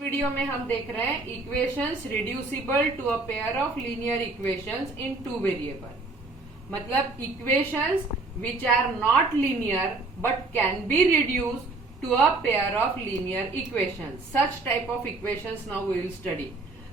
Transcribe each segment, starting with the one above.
Video में हम देख रहे हैं equations reducible to a pair of linear equations in two variable. मतलब equations which are not linear but can be reduced to a pair of linear equations. Such type of equations now we will study.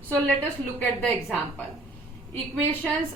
So let us look at the example. Equations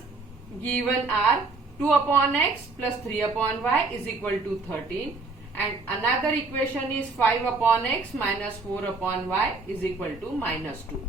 given are 2 upon x plus 3 upon y is equal to 13, and another equation is 5 upon x minus 4 upon y is equal to minus 2.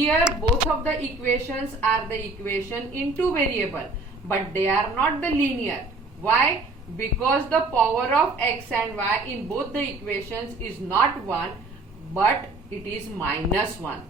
Here both of the equations are the equation in two variable, but they are not the linear. Why? Because the power of x and y in both the equations is not 1 but it is minus 1.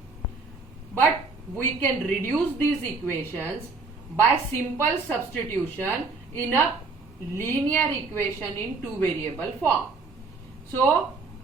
But we can reduce these equations by simple substitution in a linear equation in two variable form. So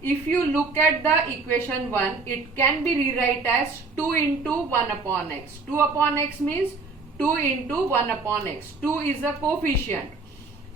if you look at the equation 1, it can be rewrite as 2 into 1 upon x. 2 upon x means 2 into 1 upon x. 2 is a coefficient.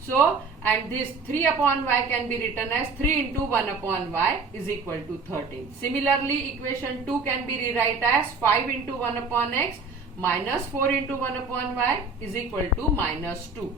So, and this 3 upon y can be written as 3 into 1 upon y is equal to 13. Similarly, equation 2 can be rewrite as 5 into 1 upon x minus 4 into 1 upon y is equal to minus 2.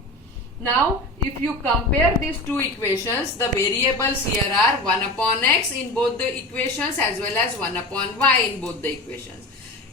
Now, if you compare these two equations, the variables here are 1 upon x in both the equations as well as 1 upon y in both the equations.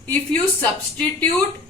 If you substitute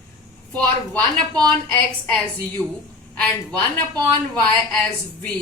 for 1 upon x as u and 1 upon y as v,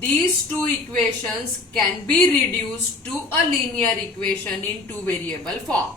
these two equations can be reduced to a linear equation in two variable form.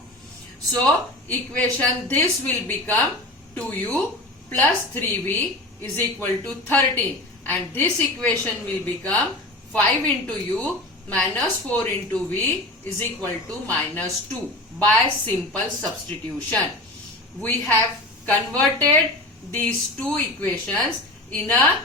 So, equation this will become 2u plus 3v is equal to 13, and this equation will become 5 into u minus 4 into v is equal to minus 2 by simple substitution. We have converted these two equations in a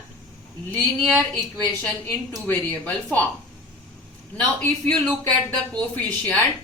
linear equation in two variable form. Now if you look at the coefficient,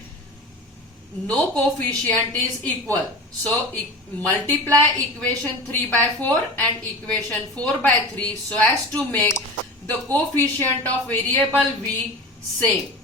no coefficient is equal. So multiply equation 3 by 4 and equation 4 by 3 so as to make the coefficient of variable v same.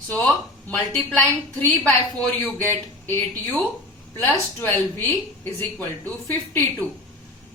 So multiplying 3 by 4 you get 8u plus 12v is equal to 52.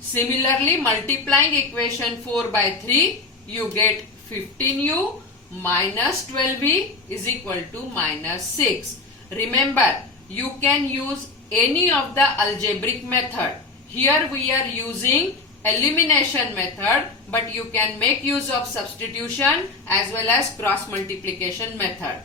Similarly, multiplying equation 4 by 3, you get 15u minus 12v is equal to minus 6. Remember, you can use any of the algebraic method. Here we are using elimination method, but you can make use of substitution as well as cross multiplication method.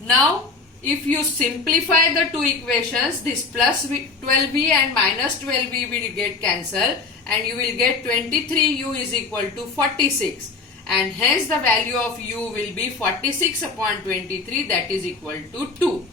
Now, if you simplify the two equations, this plus 12v and minus 12v will get cancelled and you will get 23u is equal to 46, and hence the value of u will be 46 upon 23, that is equal to 2.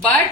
But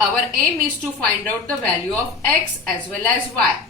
our aim is to find out the value of x as well as y.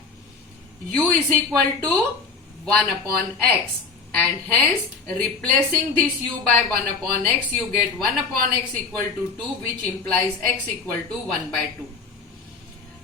U is equal to 1 upon x. And hence replacing this u by 1 upon x, you get 1 upon x equal to 2, which implies x equal to 1 by 2.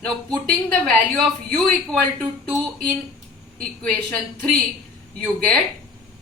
Now putting the value of u equal to 2 in equation 3, you get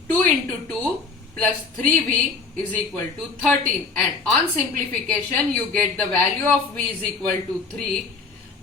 2 into 2 plus 3v is equal to 13, and on simplification you get the value of v is equal to 3,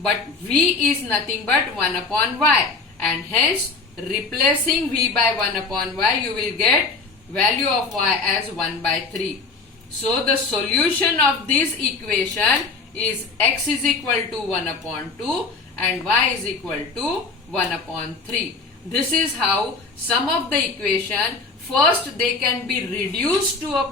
but v is nothing but 1 upon y, and hence replacing v by 1 upon y, you will get value of y as 1 by 3. So the solution of this equation is x is equal to 1 upon 2 and y is equal to 1 upon 3. This is how some of the equation, first they can be reduced to a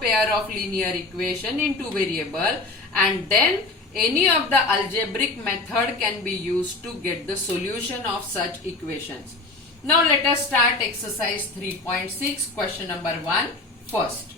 pair of linear equation in two variable, and then any of the algebraic method can be used to get the solution of such equations. Now let us start exercise 3.6, question number 1 first.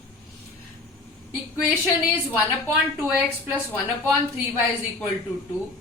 Equation is 1 upon 2x plus 1 upon 3y is equal to 2,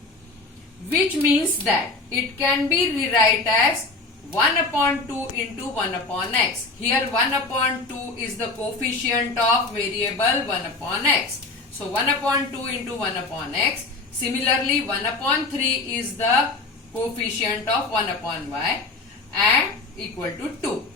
which means that it can be rewrite as 1 upon 2 into 1 upon x. Here 1 upon 2 is the coefficient of variable 1 upon x. So 1 upon 2 into 1 upon x. Similarly 1 upon 3 is the coefficient of 1 upon y and equal to 2.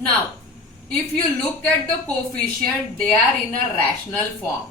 Now, if you look at the coefficient, they are in a rational form.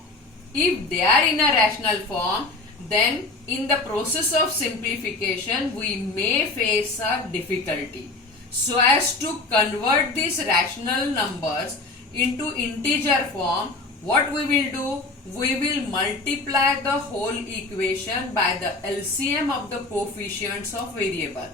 If they are in a rational form, then in the process of simplification we may face a difficulty. So as to convert these rational numbers into integer form, what we will do? We will multiply the whole equation by the LCM of the coefficients of variable.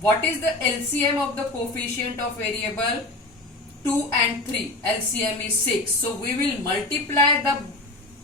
What is the LCM of the coefficient of variable? 2 and 3. LCM is 6. So we will multiply the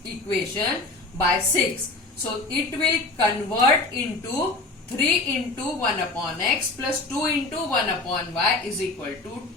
equation by 6. So it will convert into 3 into 1 upon x plus 2 into 1 upon y is equal to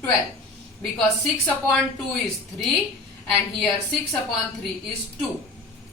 12. Because 6 upon 2 is 3 and here 6 upon 3 is 2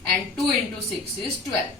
and 2 into 6 is 12.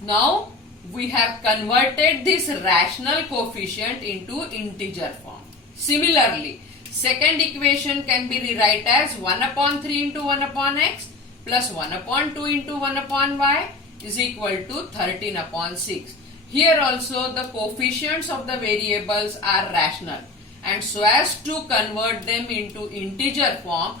Now we have converted this rational coefficient into integer form. Similarly, second equation can be rewrite as 1 upon 3 into 1 upon x plus 1 upon 2 into 1 upon y is equal to 13 upon 6. Here also the coefficients of the variables are rational, and so as to convert them into integer form,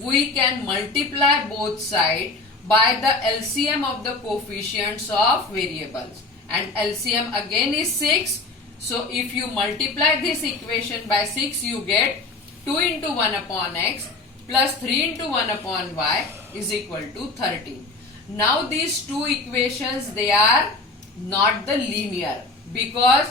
we can multiply both sides by the LCM of the coefficients of variables, and LCM again is 6. So if you multiply this equation by 6, you get 2 into 1 upon x plus 3 into 1 upon y is equal to 13. Now these two equations, they are not the linear, because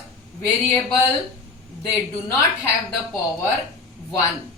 variable, they do not have the power 1,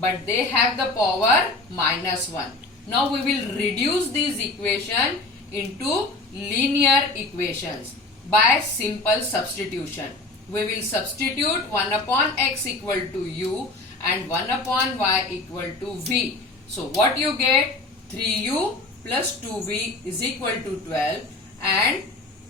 but they have the power -1. Now we will reduce this equation into linear equations by simple substitution. We will substitute 1 upon x equal to u and 1 upon y equal to v. So what you get? 3u plus 2v is equal to 12 and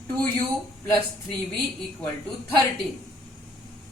2u plus 3v equal to 13.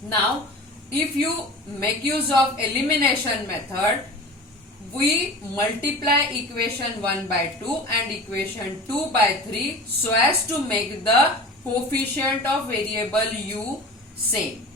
Now if you make use of elimination method, we multiply equation 1 by 2 and equation 2 by 3 so as to make the coefficient of variable u same.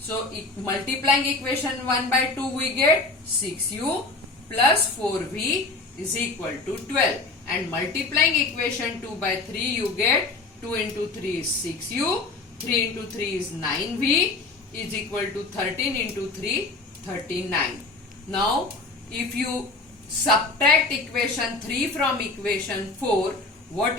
So multiplying equation 1 by 2, we get 6u plus 4v is equal to 12, and multiplying equation 2 by 3, you get 2 into 3 is 6u, 3 into 3 is 9v is equal to 13 into 3, 39. Now if you subtract equation 3 from equation 4, what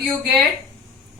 you get?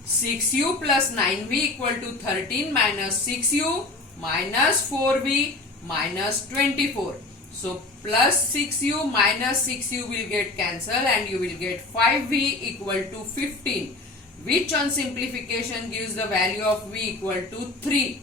6u plus 9v equal to 13 minus 6u minus 4v minus 24. So plus 6u minus 6u will get cancelled and you will get 5v equal to 15, which on simplification gives the value of v equal to 3.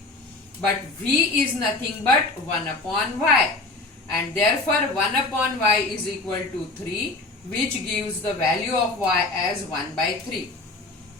But v is nothing but 1 upon y, and therefore 1 upon y is equal to 3, which gives the value of y as 1 by 3.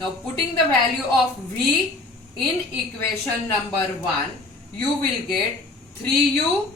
Now putting the value of v in equation number 1, you will get 3u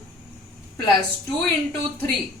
plus 2 into 3,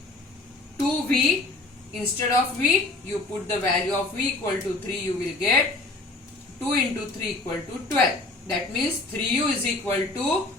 2v. Instead of v, you put the value of v equal to 3, you will get 2 into 3 equal to 12. That means 3u is equal to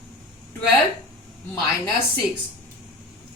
12 minus 6.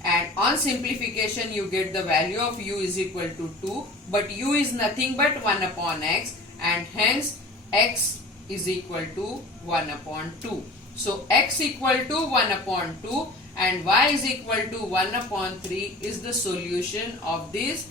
And on simplification, you get the value of u is equal to 2. But u is nothing but 1 upon x, and hence x is equal to 1 upon 2. So x equal to 1 upon 2 and y is equal to 1 upon 3 is the solution of this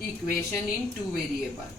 equation in two variable.